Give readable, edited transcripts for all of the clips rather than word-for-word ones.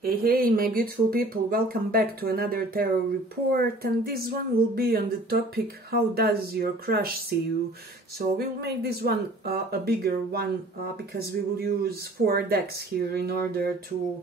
Hey, my beautiful people, welcome back to another tarot report, and this one will be on the topic, how does your crush see you? So we will make this one a bigger one because we will use 4 decks here in order to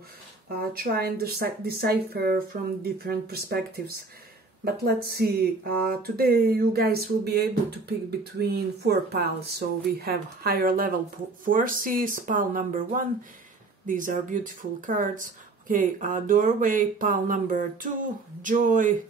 try and decipher from different perspectives. But let's see, today you guys will be able to pick between 4 piles. So we have higher level forces, pile number 1, these are beautiful cards. Okay, doorway, pile number 2, joy,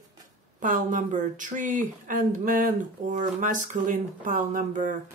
pile number 3, and man or masculine, pile number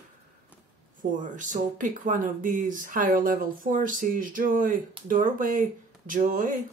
4. So pick one of these higher level forces, joy, doorway, joy,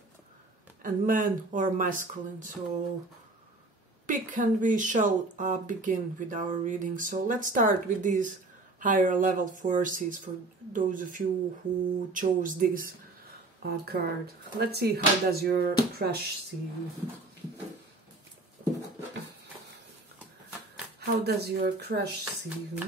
and man or masculine. So pick and we shall begin with our reading. So let's start with these higher level forces for those of you who chose this card. Let's see, how does your crush see you? How does your crush see you?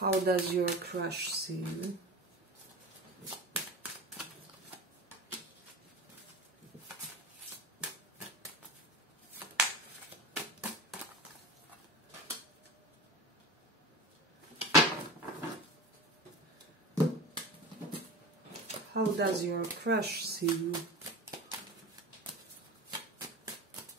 How does your crush see you? How does your crush see you?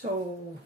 So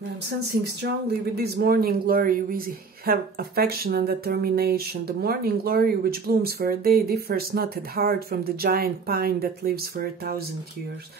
I'm sensing strongly with this morning glory we have affection and determination. The morning glory which blooms for a day differs not at heart from the giant pine that lives for 1,000 years.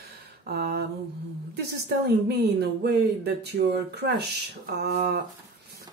This is telling me in a way that your crush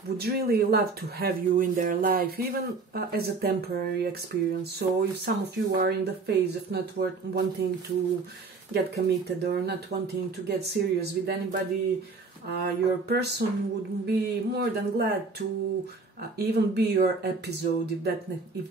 would really love to have you in their life, even as a temporary experience. So if some of you are in the phase of not wanting to get committed or not wanting to get serious with anybody, your person would be more than glad to even be your episode, if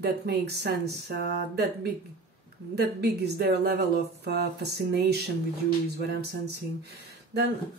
that makes sense. That big is their level of fascination with you, is what I'm sensing. Then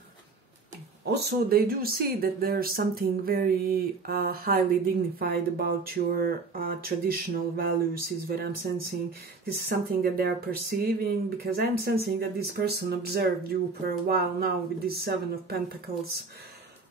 also, they do see that there's something very highly dignified about your traditional values, is what I'm sensing. This is something that they are perceiving, because I'm sensing that this person observed you for a while now with this 7 of Pentacles.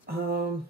And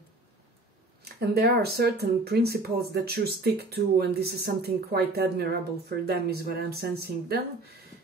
there are certain principles that you stick to, and this is something quite admirable for them, is what I'm sensing. Then,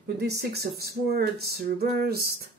with this 6 of Swords reversed,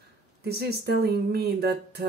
this is telling me that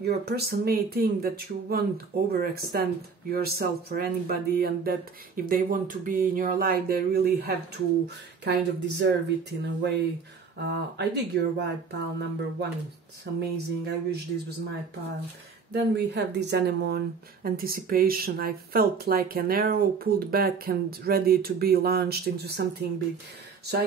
your person may think that you won't overextend yourself for anybody, and that if they want to be in your life, they really have to kind of deserve it in a way. I dig your vibe, pile number 1. It's amazing. I wish this was my pile. Then we have this anemone, anticipation. I felt like an arrow pulled back and ready to be launched into something big. So I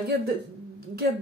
get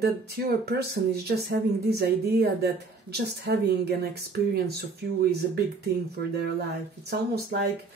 that your person is just having this idea that just having an experience of you is a big thing for their life. It's almost like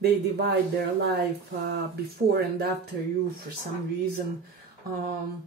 they divide their life before and after you for some reason. And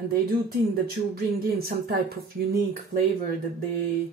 they do think that you bring in some type of unique flavor that they...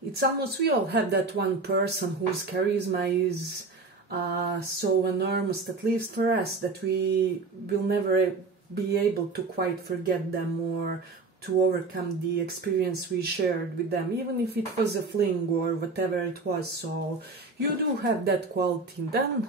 It's almost, we all have that one person whose charisma is so enormous, at least for us, that we will never be able to quite forget them or to overcome the experience we shared with them, even if it was a fling or whatever it was. So you do have that quality. Then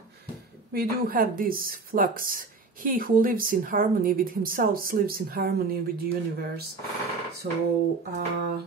we do have this flux. He who lives in harmony with himself lives in harmony with the universe. So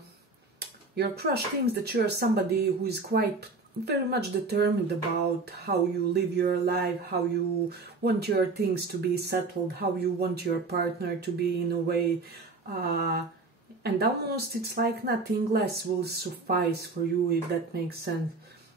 your crush thinks that you're somebody who is quite very much determined about how you live your life, how you want your things to be settled, how you want your partner to be in a way. And almost it's like nothing less will suffice for you, if that makes sense.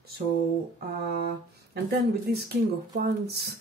So, and then with this King of Wands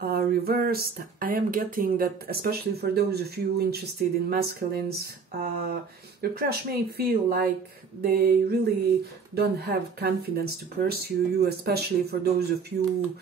reversed, I am getting that, especially for those of you interested in masculines, your crush may feel like they really don't have confidence to pursue you, especially for those of you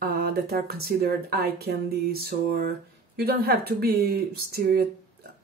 that are considered eye candies, or you don't have to be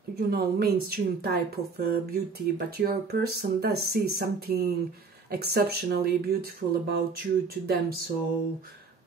mainstream type of beauty, but your person does see something exceptionally beautiful about you to them. So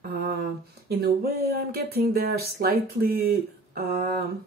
in a way, I'm getting they're slightly, how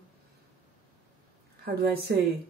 do I say,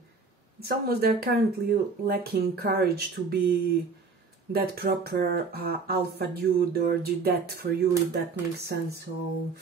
it's almost they're currently lacking courage to be that proper alpha dude or dudette for you, if that makes sense. So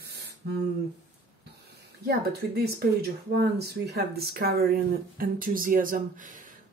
yeah, but with this Page of Wands, we have discovery and enthusiasm.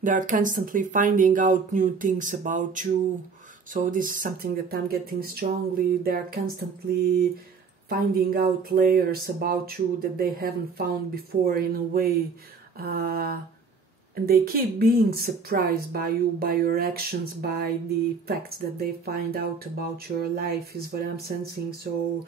They are constantly finding out new things about you. So this is something that I'm getting strongly. They are constantly finding out layers about you that they haven't found before, in a way. And they keep being surprised by you, by your actions, by the facts that they find out about your life, is what I'm sensing. So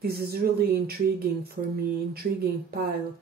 this is really intriguing for me, intriguing pile.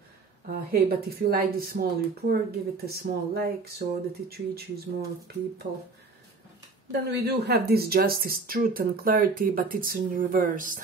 Hey, but if you like this small report, give it a small like so that it reaches more people. Then we do have this Justice, Truth and Clarity, but it's in reverse.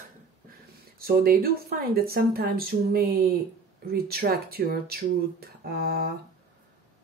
So they do find that sometimes you may retract your truth, how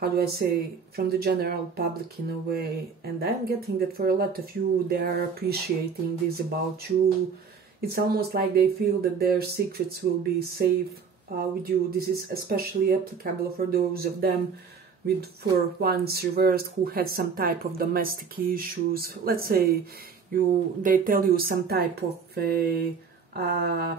do I say, from the general public in a way. And I'm getting that for a lot of you, they are appreciating this about you. It's almost like they feel that their secrets will be safe with you. This is especially applicable for those of them with for Wands reversed who had some type of domestic issues. Let's say they tell you some type of a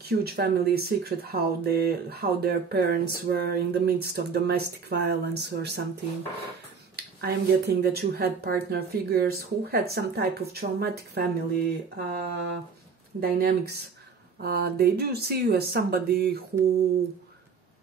huge family secret, how their parents were in the midst of domestic violence or something. I am getting that you had partner figures who had some type of traumatic family dynamics. They do see you as somebody who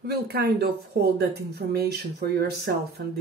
will kind of hold that information for yourself, and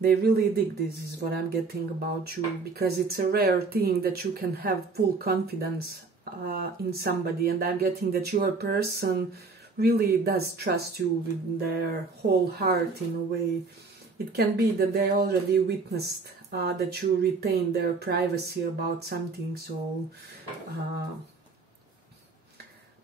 they really dig this, is what I'm getting about you, because it's a rare thing that you can have full confidence in somebody, and I'm getting that your person really does trust you with their whole heart in a way. It can be that they already witnessed that you retain their privacy about something. So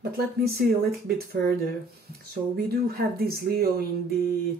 but let me see a little bit further. So we do have this Leo in the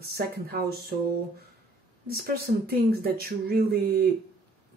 second house. So this person thinks that you really,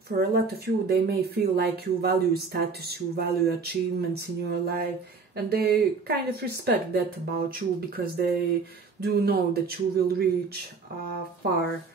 for a lot of you, they may feel like you value status, you value achievements in your life, and they kind of respect that about you because they do know that you will reach far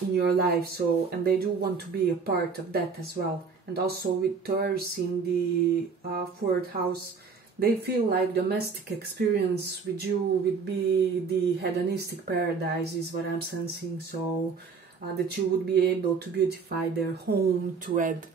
in your life. So, and they do want to be a part of that as well. And also with Taurus in the fourth house, they feel like domestic experience with you would be the hedonistic paradise, is what I'm sensing. So that you would be able to beautify their home, to add,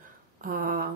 I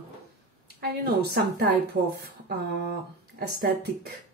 don't know, some type of aesthetic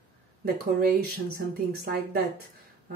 decorations and things like that.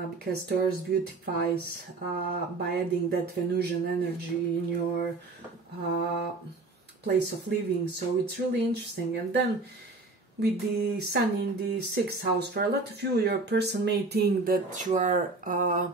Because Taurus beautifies by adding that Venusian energy in your place of living. So it's really interesting. And then with the Sun in the sixth house, for a lot of you, your person may think that you are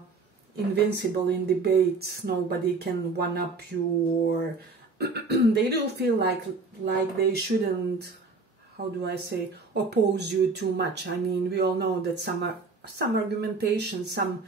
invincible in debates, nobody can one-up you, or they do feel like they shouldn't, how do I say, oppose you too much. I mean, we all know that some argumentation, some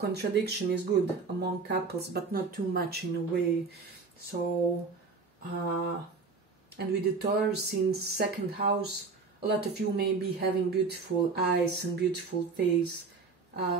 contradiction is good among couples, but not too much in a way. So and with the Taurus in second house, a lot of you may be having beautiful eyes and beautiful face.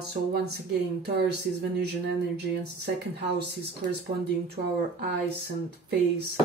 So once again, Taurus is Venusian energy, and second house is corresponding to our eyes and face.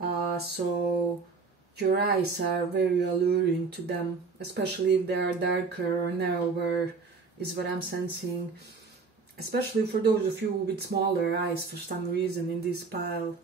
So your eyes are very alluring to them, especially if they are darker or narrower, is what I'm sensing. especially for those of you with smaller eyes for some reason in this pile.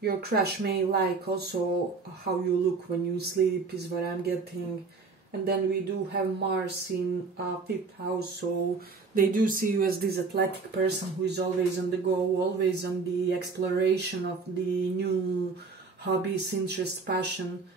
Your crush may like also how you look when you sleep, is what I'm getting. And then we do have Mars in 5th house, so they do see you as this athletic person who is always on the go, always on the exploration of the new hobbies, interests, passion.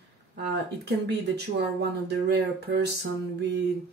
It can be that you are one of the rare person with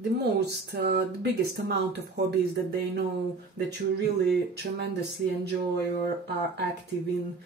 the biggest amount of hobbies that they know that you really tremendously enjoy or are active in,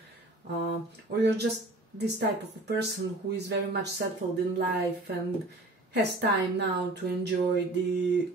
or you're just this type of a person who is very much settled in life and has time now to enjoy the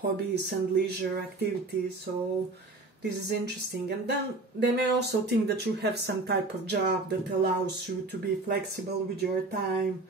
hobbies and leisure activities. So this is interesting. And then they may also think that you have some type of job that allows you to be flexible with your time.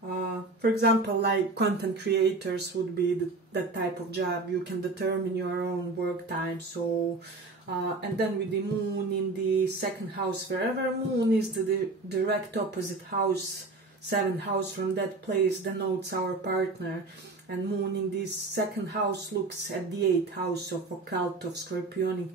For example, like content creators would be that type of job. You can determine your own work time. So and then with the moon in the 2nd house, wherever moon is the direct opposite house, 7th house from that place denotes our partner, and moon in this 2nd house looks at the 8th house of occult, of scorpionic.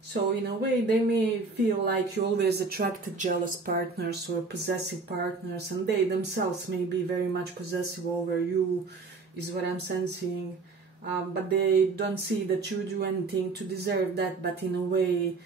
So in a way they may feel like you always attracted jealous partners or possessive partners, and they themselves may be very much possessive over you, is what I'm sensing. But they don't see that you do anything to deserve that, but in a way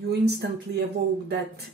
you instantly evoke that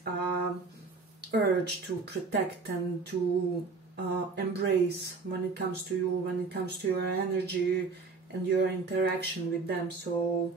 urge to protect and to embrace when it comes to you, when it comes to your energy and your interaction with them. So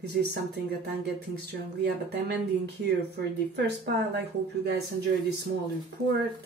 this is something that I'm getting strongly. Yeah, but I'm ending here for the first pile. I hope you guys enjoyed this small report.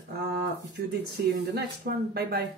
If you did, see you in the next one. Bye bye.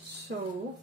So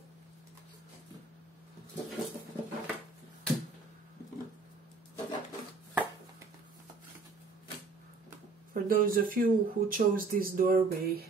for those of you who chose this doorway,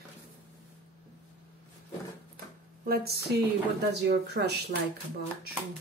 let's see what does your crush like about you.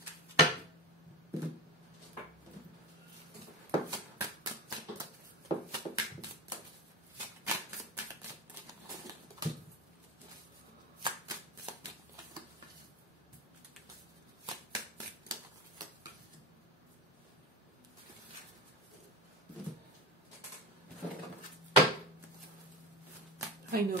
I know.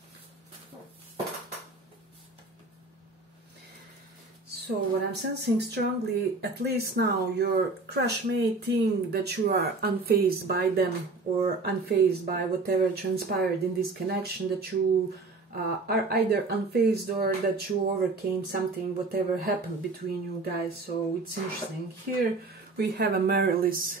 So what I'm sensing strongly, at least now, your crush may think that you are unfazed by them or unfazed by whatever transpired in this connection, that you are either unfazed or that you overcame something, whatever happened between you guys. So it's interesting. Here we have a Marilis,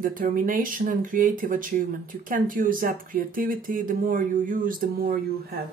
determination and creative achievement. You can't use up creativity. The more you use, the more you have.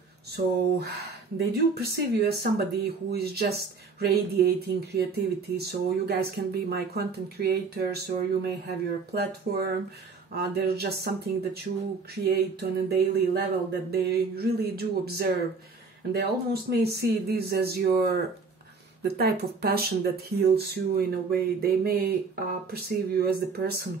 So they do perceive you as somebody who is just radiating creativity. So you guys can be my content creators, or you may have your platform. There's just something that you create on a daily level that they really do observe. And they almost may see this as the type of passion that heals you in a way. They may perceive you as the person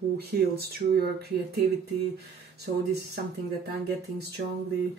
who heals through your creativity. So this is something that I'm getting strongly.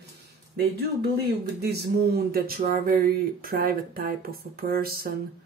They do believe with this moon that you are a very private type of a person.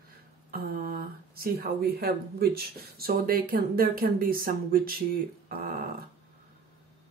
See how we have witch, so there can be some witchy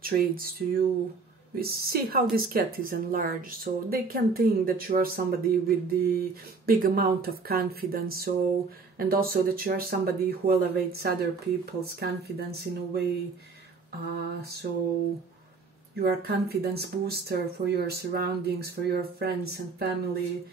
traits to you. We see how this cat is enlarged, so they can think that you are somebody with the big amount of confidence, so, and also that you are somebody who elevates other people's confidence in a way, so you are a confidence booster for your surroundings, for your friends and family.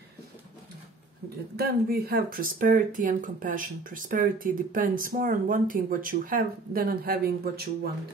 Then we have prosperity and compassion. Prosperity depends more on wanting what you have than on having what you want.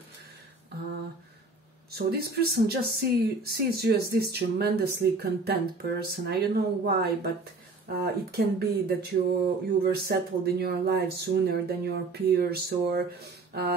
So this person just sees you as this tremendously content person. I don't know why, but it can be that you were settled in your life sooner than your peers, or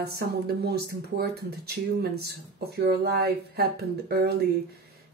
some of the most important achievements of your life happened early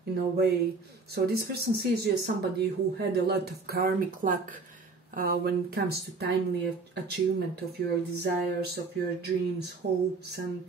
in a way. So this person sees you as somebody who had a lot of karmic luck when it comes to timely achievement of your desires, of your dreams, hopes, and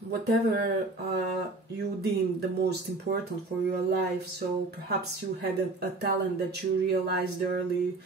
whatever you deem the most important for your life. So perhaps you had a talent that you realized early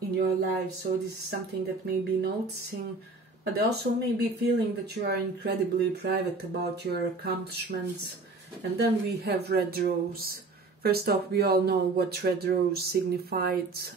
in your life. So this is something that may be noticing, but also may be feeling that you are incredibly private about your accomplishments. And then we have red rose. First off, we all know what red rose signifies.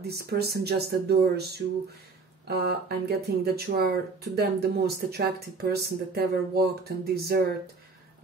This person just adores you. I'm getting that you are to them the most attractive person that ever walked on this earth.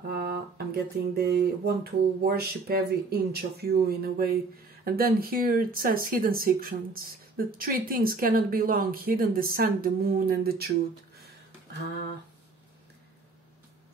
I'm getting they want to worship every inch of you in a way. And then here it says hidden secrets. The three things cannot be long hidden: the sun, the moon, and the truth.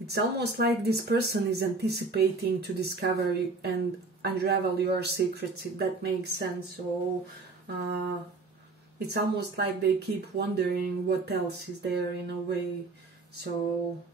It's almost like this person is anticipating to discover and unravel your secrets, if that makes sense. So it's almost like they keep wondering what else is there in a way. So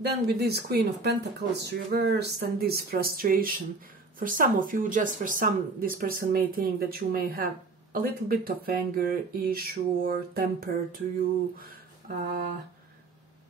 then with this Queen of Pentacles reversed and this frustration, for some of you, just for some, this person may think that you may have a little bit of anger issue or temper to you,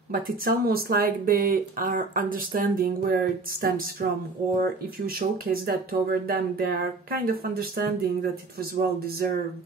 but it's almost like they are understanding where it stems from, or if you showcase that over them, they are kind of understanding that it was well deserved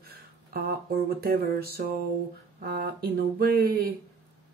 or whatever. So in a way,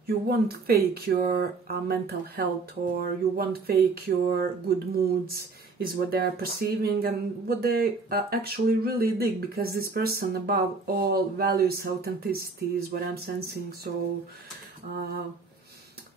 you won't fake your mental health, or you won't fake your good moods, is what they are perceiving and what they actually really dig, because this person above all values authenticity, is what I'm sensing. So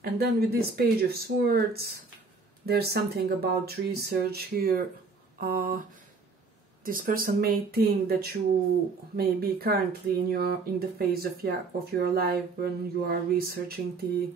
and then with this Page of Swords, there's something about research here. This person may think that you may be currently in the phase of your life when you are researching the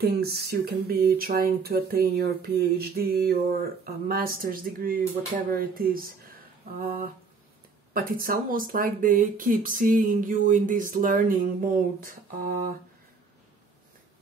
things you can be trying to attain your PhD or a master's degree, whatever it is. But it's almost like they keep seeing you in this learning mode.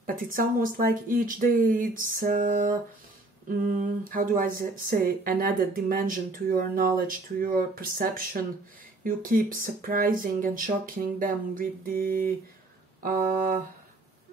But it's almost like each day it's, how do I say, an added dimension to your knowledge, to your perception. You keep surprising and shocking them with the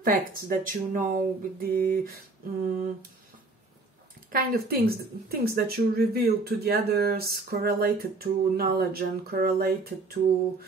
facts that you know, with the kind of things that you reveal to the others, correlated to knowledge and correlated to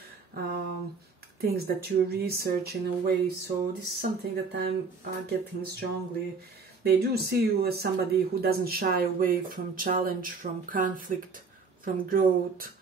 things that you research in a way. So this is something that I'm getting strongly. They do see you as somebody who doesn't shy away from challenge, from conflict, from growth.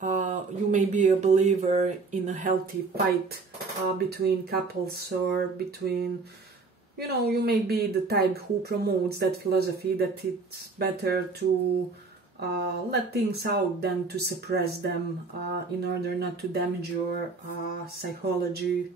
You may be a believer in a healthy fight between couples, or between, you may be the type who promotes that philosophy that it's better to let things out than to suppress them in order not to damage your psychology.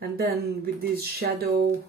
And then with this shadow,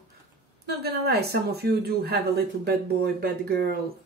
not gonna lie, some of you do have a little bad boy, bad girl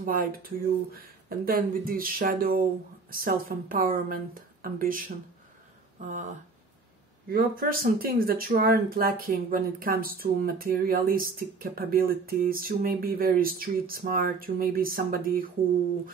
vibe to you. And then with this shadow, self-empowerment, ambition. Your person thinks that you aren't lacking when it comes to materialistic capabilities. You may be very street smart. You may be somebody who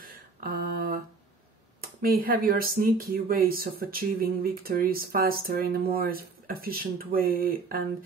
may have your sneaky ways of achieving victories faster in a more efficient way, and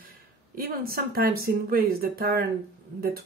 even sometimes in ways that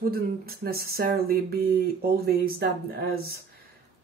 wouldn't necessarily be always done as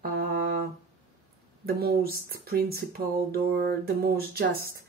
the most principled or the most just.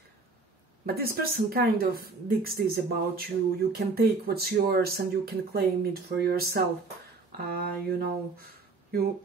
But this person kind of digs this about you. You can take what's yours and you can claim it for yourself. You know, you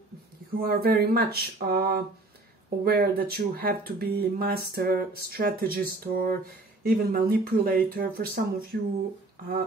are very much aware that you have to be master strategist or even manipulator. For some of you,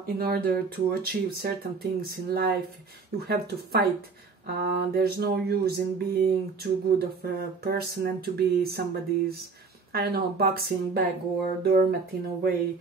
in order to achieve certain things in life, you have to fight. There's no use in being too good of a person and to be somebody's, I don't know, boxing bag or doormat in a way.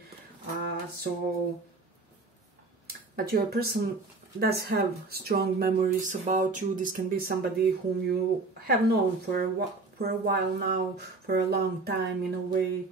But your person does have strong memories about you. This can be somebody whom you have known for a while now, for a long time in a way.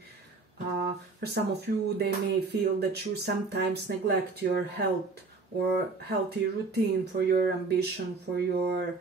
For some of you, they may feel that you sometimes neglect your health or healthy routine for your ambition, for your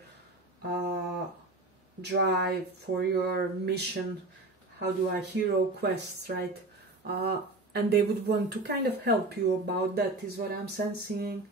drive, for your mission. How do I hero quests, right? And they would want to kind of help you about that, is what I'm sensing.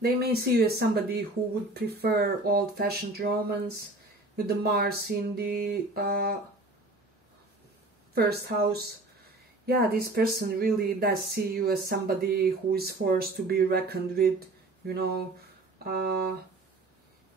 They may see you as somebody who would prefer old-fashioned romance with the Mars in the first house. Yeah, this person really does see you as somebody who is forced to be reckoned with, you know.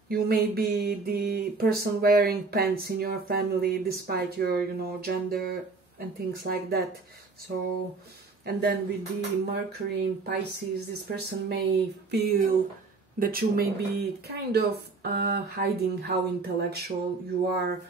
You may be the person wearing pants in your family despite your, you know, gender and things like that. So, and then with the Mercury in Pisces, this person may feel that you may be kind of hiding how intellectual you are,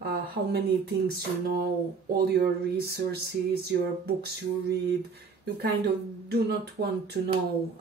how many things you know, all your resources, your books you read. You kind of do not want to know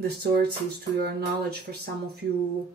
the sources to your knowledge. For some of you,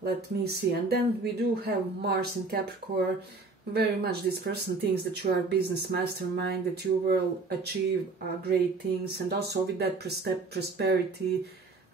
let me see. And then we do have Mars in Capricorn. Very much this person thinks that you are a business mastermind, that you will achieve great things, and also with that prosperity,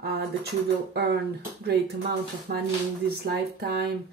that you will earn great amount of money in this lifetime,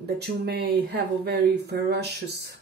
that you may have a very ferocious,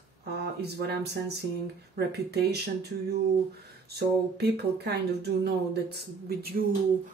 is what I'm sensing, reputation to you. So people kind of do know that with you,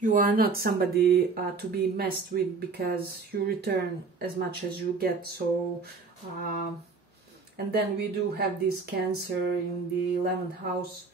you are not somebody to be messed with, because you return as much as you get. So, and then we do have this Cancer in the 11th house.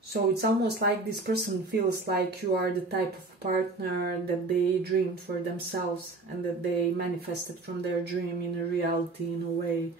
So it's almost like this person feels like you are the type of partner that they dreamed for themselves and that they manifested from their dream in a reality in a way.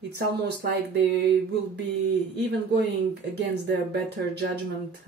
It's almost like they will be even going against their better judgment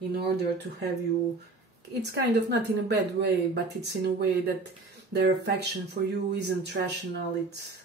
in order to have you. It's kind of not in a bad way, but it's in a way that their affection for you isn't rational. It's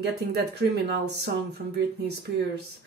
getting that criminal song from Britney Spears.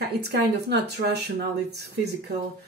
It's kind of not rational, it's physical.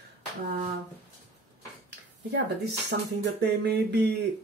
Yeah, but this is something that they may be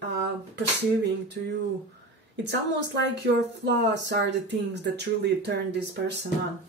perceiving to you. It's almost like your flaws are the things that really turn this person on.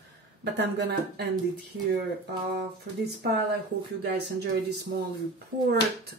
But I'm gonna end it here for this pile. I hope you guys enjoyed this small report.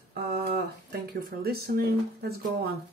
Thank you for listening. Let's go on.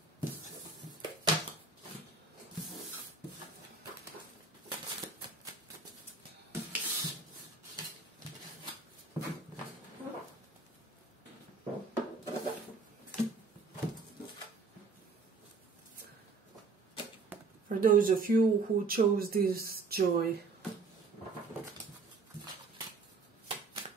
For those of you who chose this joy,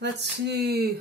let's see,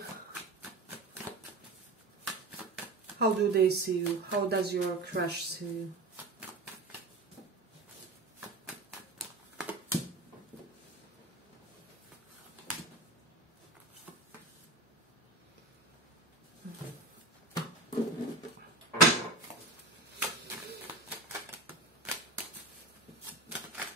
how do they see you? How does your crush see you?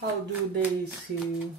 How do they see you?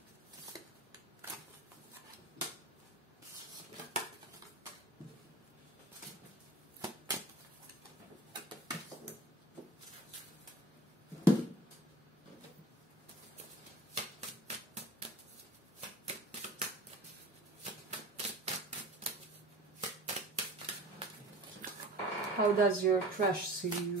How does your crush see you?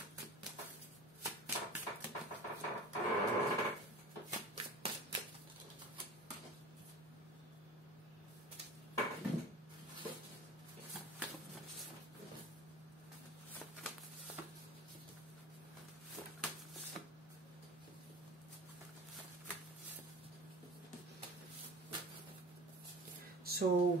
So,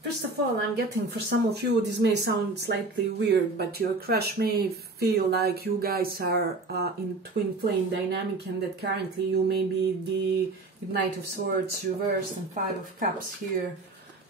first of all, I'm getting, for some of you, this may sound slightly weird, but your crush may feel like you guys are in twin flame dynamic, and that currently you may be the Knight of Swords reversed and Five of Cups here.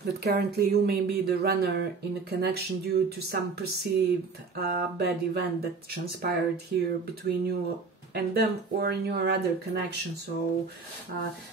That currently you may be the runner in a connection due to some perceived bad event that transpired here between you and them, or in your other connection. So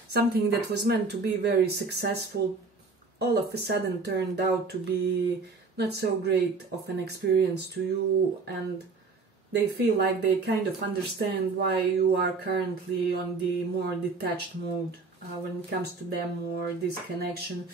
something that was meant to be very successful all of a sudden turned out to be not so great of an experience to you, and they feel like they kind of understand why you are currently on the more detached mode when it comes to them or this connection.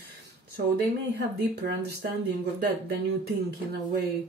So they may have deeper understanding of that than you think, in a way.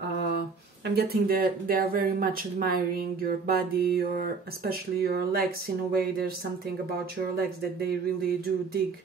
I'm getting that they are very much admiring your body, or especially your legs. In a way, there's something about your legs that they really do dig.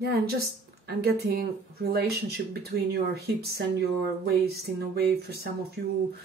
Yeah, and just I'm getting relationship between your hips and your waist. In a way, for some of you,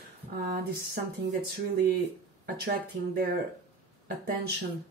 this is something that's really attracting their attention.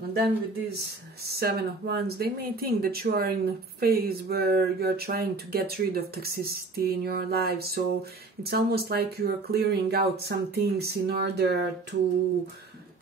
And then with this Seven of Wands, they may think that you are in a phase where you're trying to get rid of toxicity in your life. So it's almost like you're clearing out some things in order to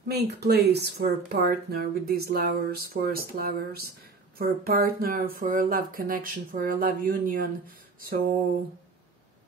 make place for a partner with these lovers, forest lovers, for a partner, for a love connection, for a love union. So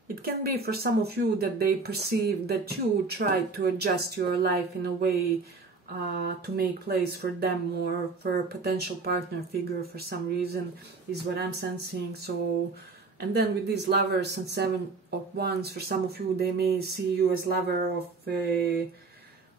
it can be for some of you that they perceive that you try to adjust your life in a way to make place for them, or for a potential partner figure for some reason, is what I'm sensing. So, and then with these lovers and Seven of Wands, for some of you, they may see you as lover of a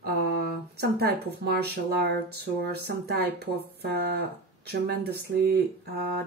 some type of martial arts, or some type of tremendously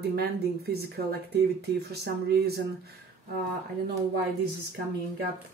demanding physical activity for some reason. I don't know why this is coming up.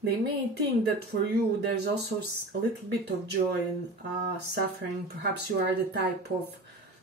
They may think that for you there's also a little bit of joy in suffering. Perhaps you are the type of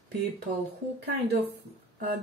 people who kind of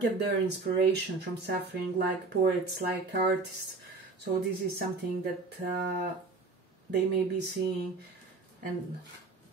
get their inspiration from suffering, like poets, like artists. So this is something that they may be seeing. And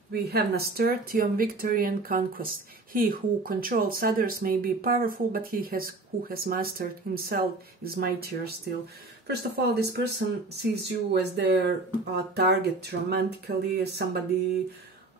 we have Nasturtium, victory and conquest. He who controls others may be powerful, but who has mastered himself is mightier still. First of all, this person sees you as their target romantically, as somebody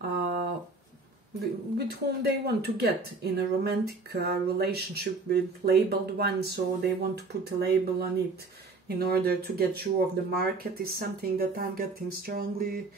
with whom they want to get in a romantic relationship with, labeled one, so they want to put a label on it in order to get you off the market, is something that I'm getting strongly.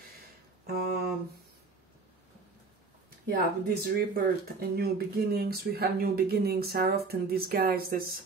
Yeah, with this rebirth and new beginnings, we have new beginnings are often disguised as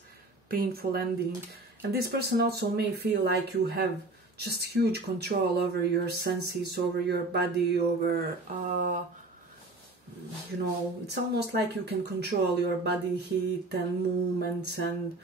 painful ending. And this person also may feel like you have just huge control over your senses, over your body, over, you know, it's almost like you can control your body heat and movements, and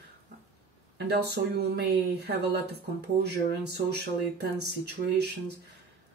also you may have a lot of composure in socially tense situations.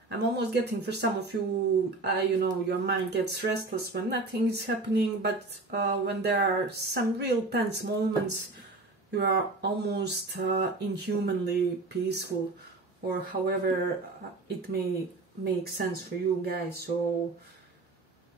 I'm almost getting, for some of you, you know, your mind gets restless when nothing is happening, but when there are some real tense moments, you are almost inhumanly peaceful, or however it may make sense for you guys. So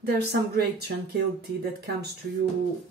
there's some great tranquility that comes to you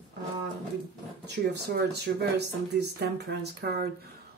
with Three of Swords reversed and this Temperance card.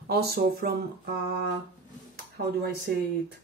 Also from, how do I say it?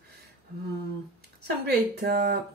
Some great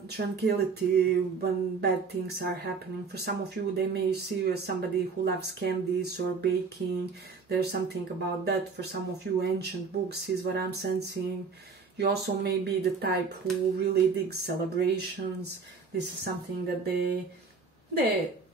tranquility when bad things are happening. For some of you, they may see you as somebody who loves candies or baking. There's something about that. For some of you, ancient books is what I'm sensing. You also may be the type who really digs celebrations. This is something that they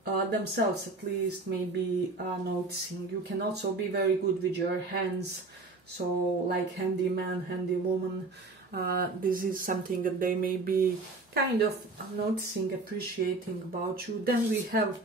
themselves at least may be noticing. You can also be very good with your hands, so like handyman, handywoman. This is something that they may be kind of noticing, appreciating about you. Then we have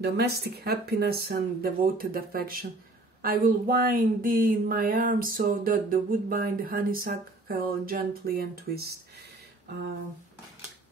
domestic happiness and devoted affection. I will wind thee in my arms so that the woodbine, the honeysuckle gently and twist.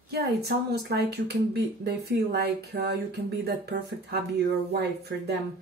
Yeah, it's almost like you can be, they feel like you can be that perfect hubby or wife for them.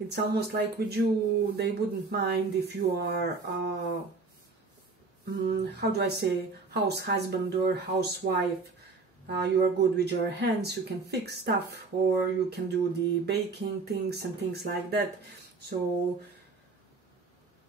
It's almost like with you, they wouldn't mind if you are, how do I say, house husband or housewife. You are good with your hands, you can fix stuff, or you can do the baking things and things like that. So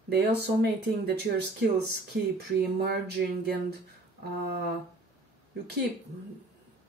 they also may think that your skills keep re-emerging, and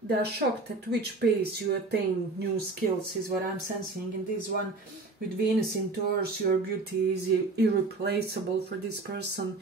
they're shocked at which pace you attain new skills, is what I'm sensing in this one. With Venus in Taurus, your beauty is irreplaceable for this person.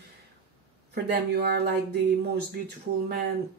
For them, you are like the most beautiful man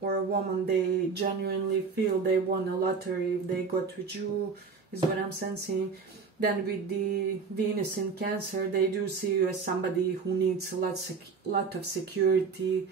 or a woman. They genuinely feel they won a lottery if they got with you, is what I'm sensing. Then with the Venus in Cancer, they do see you as somebody who needs a lot of security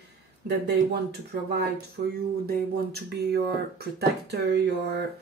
that they want to provide for you. They want to be your protector, your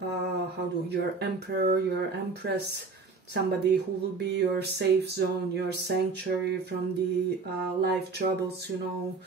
your emperor, your empress. Somebody who will be your safe zone, your sanctuary from the life troubles, you know,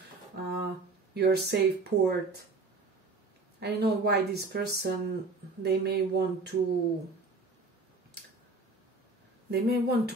your safe port. I don't know why this person, they may want to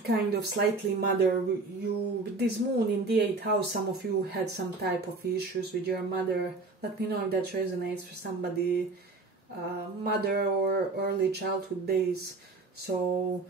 kind of slightly mother you. With this moon in the 8th house, some of you had some type of issues with your mother. Let me know if that resonates for somebody, mother or early childhood days. So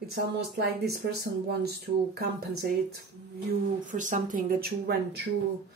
it's almost like this person wants to compensate you for something that you went through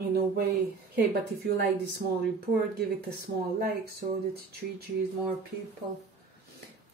in a way. Hey, but if you like this small report, give it a small like so that it reaches more people.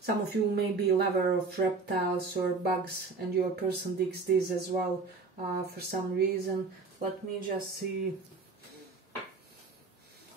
Some of you may be a lover of reptiles or bugs, and your person digs this as well for some reason. Let me just see.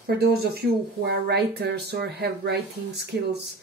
For those of you who are writers or have writing skills,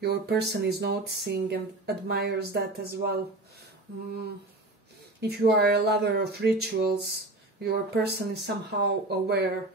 your person is noticing and admires that as well. If you are a lover of rituals, your person is somehow aware.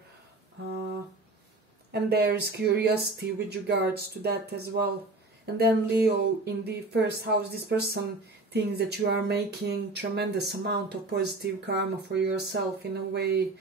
And there is curiosity with regards to that as well. And then Leo, in the 1st house, this person thinks that you are making tremendous amount of positive karma for yourself in a way.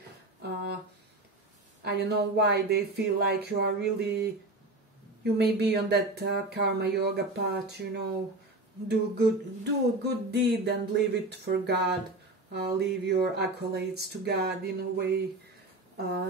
I don't know why they feel like you are really... You may be on that karma yoga path, you know, do a good deed and leave it for God, leave your accolades to God in a way.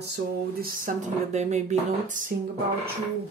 So this is something that they may be noticing about you.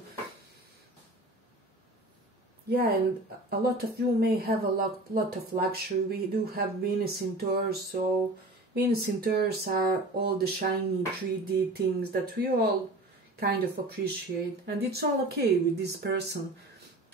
Yeah, and a lot of you may have a lot of luxury. We do have Venus in Taurus, so Venus in Taurus are all the shiny 3D things that we all kind of appreciate, and it's all okay with this person.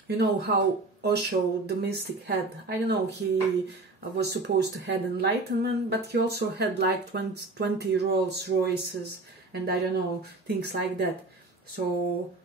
You know how Osho, the mystic, had, I don't know, he was supposed to have enlightenment, but he also had like 20 Rolls Royces and I don't know, things like that. So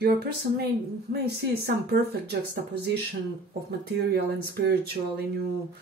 your person may see some perfect juxtaposition of material and spiritual in you,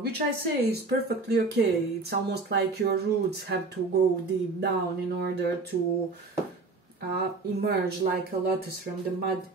which I say is perfectly okay. It's almost like your roots have to go deep down in order to emerge like a lotus from the mud.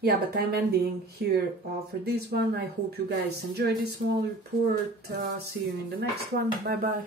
Yeah, but I'm ending here for this one. I hope you guys enjoyed this small report. See you in the next one. Bye bye.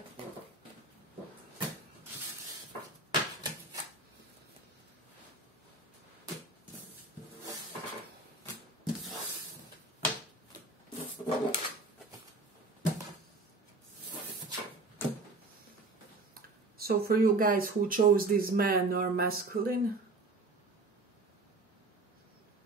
So for you guys who chose this man or masculine,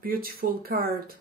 beautiful card.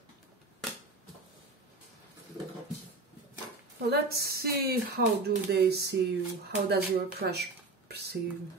Well, let's see, how do they see you? How does your crush perceive you?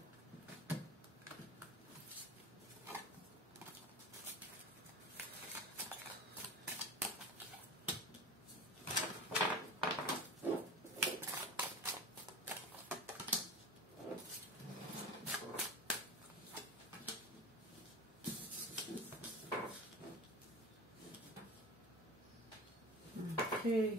Okay.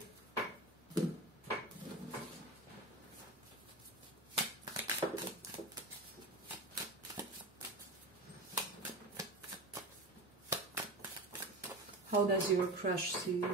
How does your crush see you?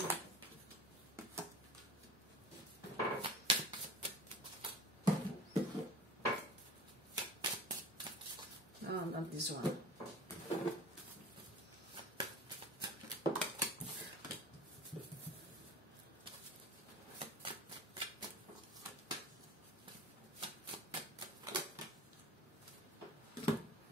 No, not this one.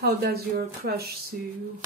How does your crush see you?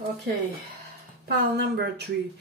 Okay, pile number 3.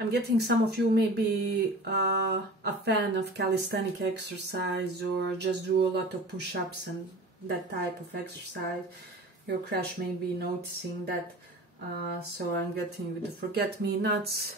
I'm getting some of you may be a fan of calisthenic exercise or just do a lot of push-ups and that type of exercise. Your crush may be noticing that, so I'm getting with the forget-me-nots,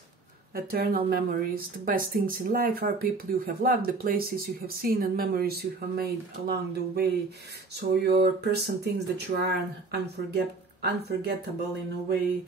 eternal memories. The best things in life are people you have loved, the places you have seen, and memories you have made along the way. So your person thinks that you are unforgettable in a way,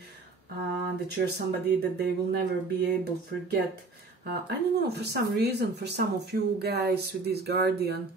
that you're somebody that they will never be able to forget. I don't know, for some reason, for some of you guys with this guardian,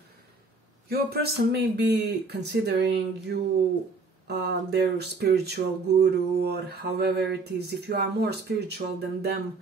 your person may be considering you their spiritual guru, or however it is, if you are more spiritual than them,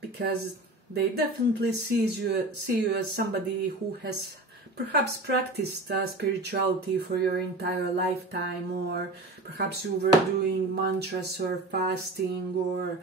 because they definitely see you as somebody who has perhaps practiced spirituality for your entire lifetime, or perhaps you were doing mantras or fasting or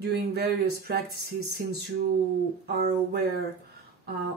doing various practices since you are aware,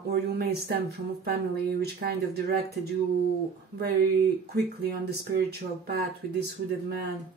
or you may stem from a family which kind of directed you very quickly on the spiritual path with this hooded man.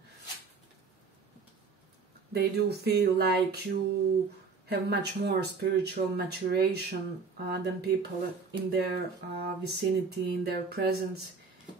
They do feel like you have much more spiritual maturation than people in their vicinity, in their presence.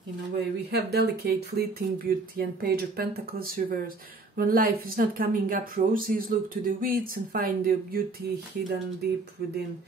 In a way, we have delicate, fleeting beauty and Page of Pentacles reverse. When life is not coming up roses, look to the weeds and find the beauty hidden deep within.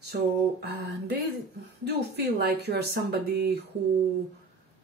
So they do feel like you are somebody who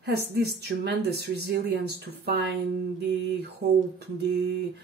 has this tremendous resilience to find the hope, the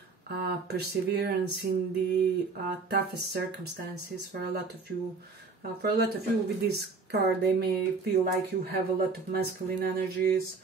perseverance in the toughest circumstances. For a lot of you with this card, they may feel like you have a lot of masculine energies,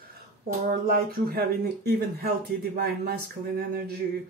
or like you have an even healthy divine masculine energy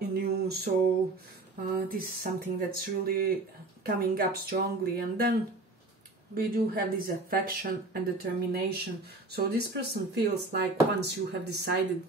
in you. So this is something that's really coming up strongly. And then we do have this affection and determination. So this person feels like once you have decided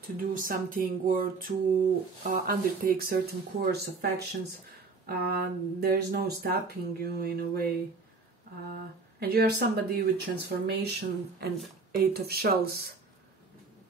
to do something or to undertake certain course of actions, there's no stopping you in a way. And you are somebody with transformation and 8 of Shells,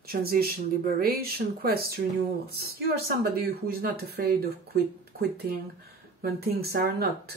transition, liberation, quest, renewals. You are somebody who is not afraid of quitting when things are not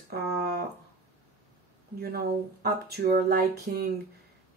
up to your liking.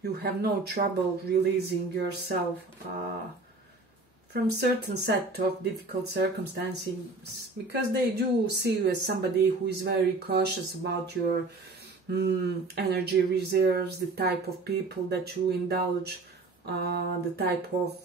You have no trouble releasing yourself from certain set of difficult circumstances, because they do see you as somebody who is very cautious about your energy reserves, the type of people that you indulge, the type of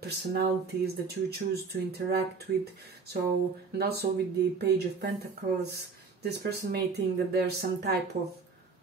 personalities that you choose to interact with. So, and also with the Page of Pentacles, this person may think that there's some type of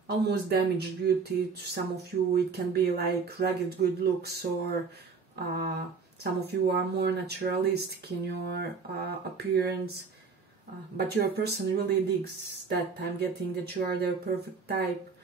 almost damaged beauty to some of you. It can be like ragged good looks, or some of you are more naturalistic in your appearance, but your person really digs that. I'm getting that you are their perfect type.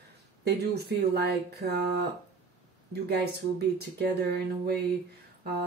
They do feel like you guys will be together in a way.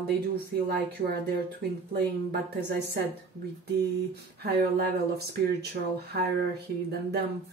They do feel like you are their twin flame, but as I said, with the higher level of spiritual hierarchy than them.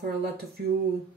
For a lot of you,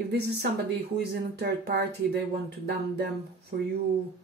if this is somebody who is in a third party, they want to dump them for you.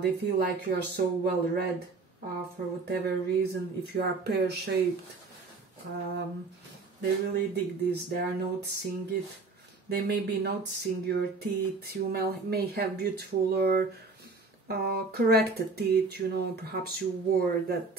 They feel like you are so well read for whatever reason. If you are pear-shaped, they really dig this. They are noticing it. They may be noticing your teeth. You may have beautiful or corrected teeth. You know, perhaps you wore that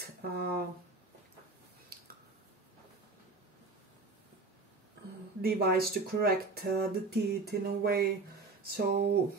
device to correct the teeth in a way. So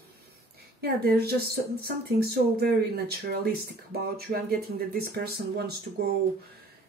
yeah, there's just something so very naturalistic about you. I'm getting that this person wants to go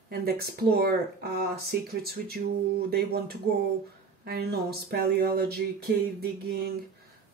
and explore secrets with you. They want to go, I don't know, speleology, cave digging,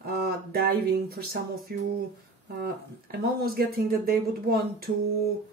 diving for some of you. I'm almost getting that they would want to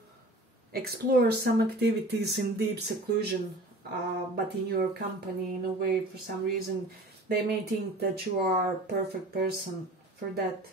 explore some activities in deep seclusion, but in your company in a way. For some reason they may think that you are a perfect person for that.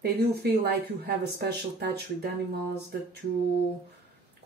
They do feel like you have a special touch with animals, that you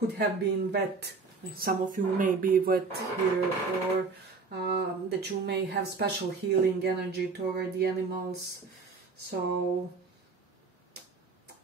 could have been wet. Some of you may be wet here, or that you may have special healing energy toward the animals. So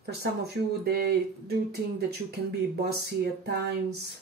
for some of you, they do think that you can be bossy at times,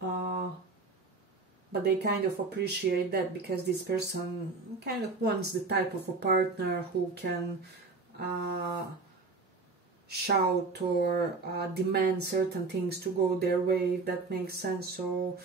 but they kind of appreciate that, because this person kind of wants the type of a partner who can shout or demand certain things to go their way, if that makes sense. So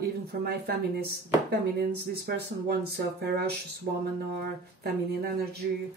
even for my feminines, this person wants a ferocious woman or feminine energy.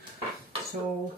So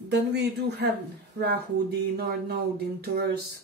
then we do have Rahu, the North Node in Taurus.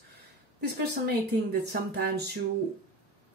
This person may think that sometimes you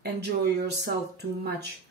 enjoy yourself too much.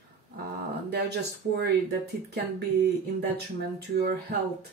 They're just worried that it can be in detriment to your health,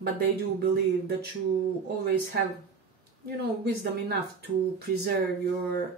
but they do believe that you always have, you know, wisdom enough to preserve your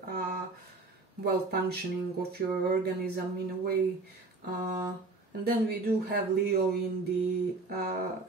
well-functioning of your organism in a way. And then we do have Leo in the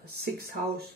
6th house.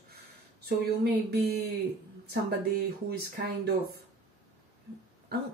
So you may be somebody who is kind of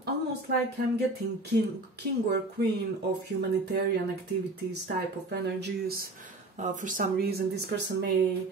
almost like I'm getting king or queen of humanitarian activities type of energies. For some reason this person may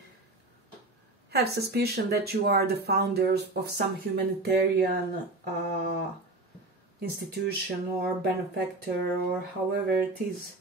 have suspicion that you are the founders of some humanitarian institution or benefactor, or however it is.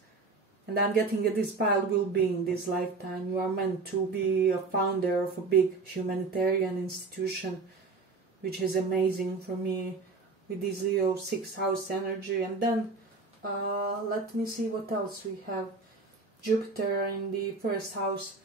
And I'm getting that this pile will be in this lifetime. You are meant to be a founder of a big humanitarian institution, which is amazing for me with this Leo 6th house energy. And then let me see what else we have. Jupiter in the 1st house.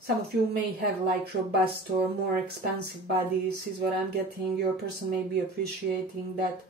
Some of you may have like robust or more expensive bodies, is what I'm getting. Your person may be appreciating that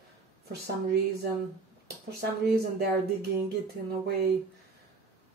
for some reason. For some reason they are digging it in a way.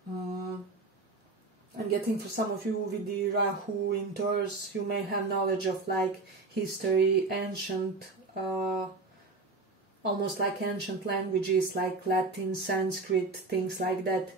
I'm getting for some of you with the Rahu in Taurus, you may have knowledge of like history, ancient, almost like ancient languages like Latin, Sanskrit, things like that.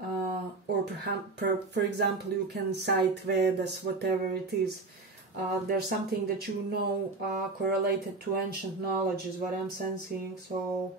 Or perhaps, for example, you can cite Vedas, whatever it is. There's something that you know correlated to ancient knowledge, is what I'm sensing. So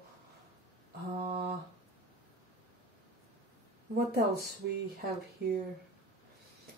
what else we have here?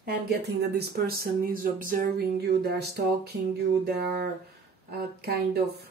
I'm getting that this person is observing you, they're stalking you, they're kind of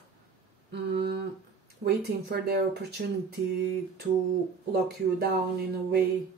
waiting for their opportunity to lock you down in a way.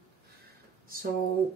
So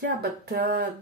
yeah, but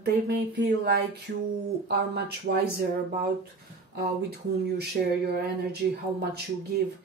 they may feel like you are much wiser about with whom you share your energy, how much you give,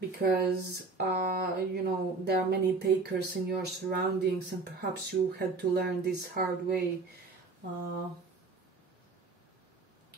because you know, there are many takers in your surroundings, and perhaps you had to learn this hard way.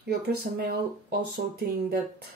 Your person may also think that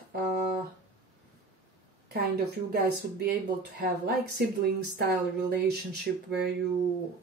kind of you guys would be able to have like sibling style relationship where you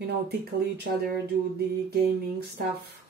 you know, tickle each other, do the gaming stuff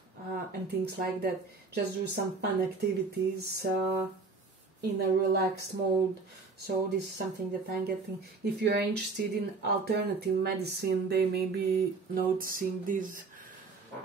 and things like that. Just do some fun activities in a relaxed mode. So this is something that I'm getting. If you're interested in alternative medicine, they may be noticing this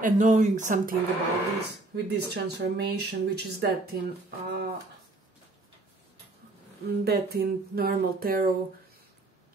and knowing something about this with this transformation, which is that in that in normal tarot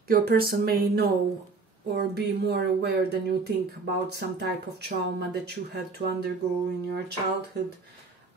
your person may know or be more aware than you think about some type of trauma that you had to undergo in your childhood.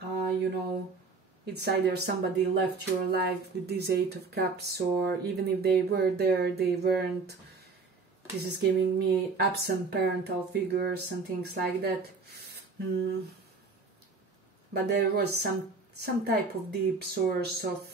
You know, it's either somebody left your life with this Eight of Cups, or even if they were there, they weren't. This is giving me absent parental figures and things like that. But there was some type of deep source of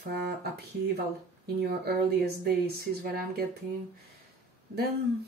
upheaval in your earliest days, is what I'm getting. Then,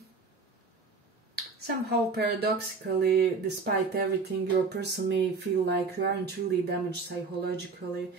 somehow paradoxically, despite everything, your person may feel like you aren't really damaged psychologically.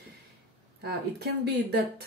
It can be that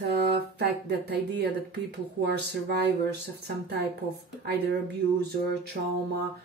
fact, that idea that people who are survivors of some type of either abuse or trauma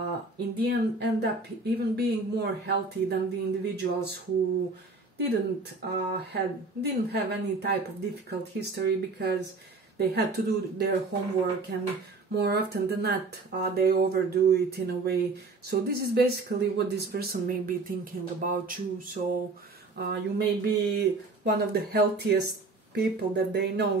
in the end up even being more healthy than the individuals who didn't have any type of difficult history, because they had to do their homework, and more often than not they overdo it in a way. So this is basically what this person may be thinking about you. So you may be one of the healthiest people that they know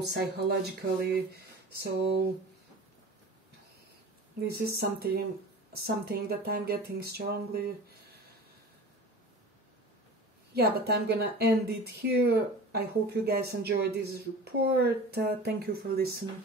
psychologically. So this is something that I'm getting strongly. Yeah, but I'm gonna end it here. I hope you guys enjoyed this report. Thank you for listening.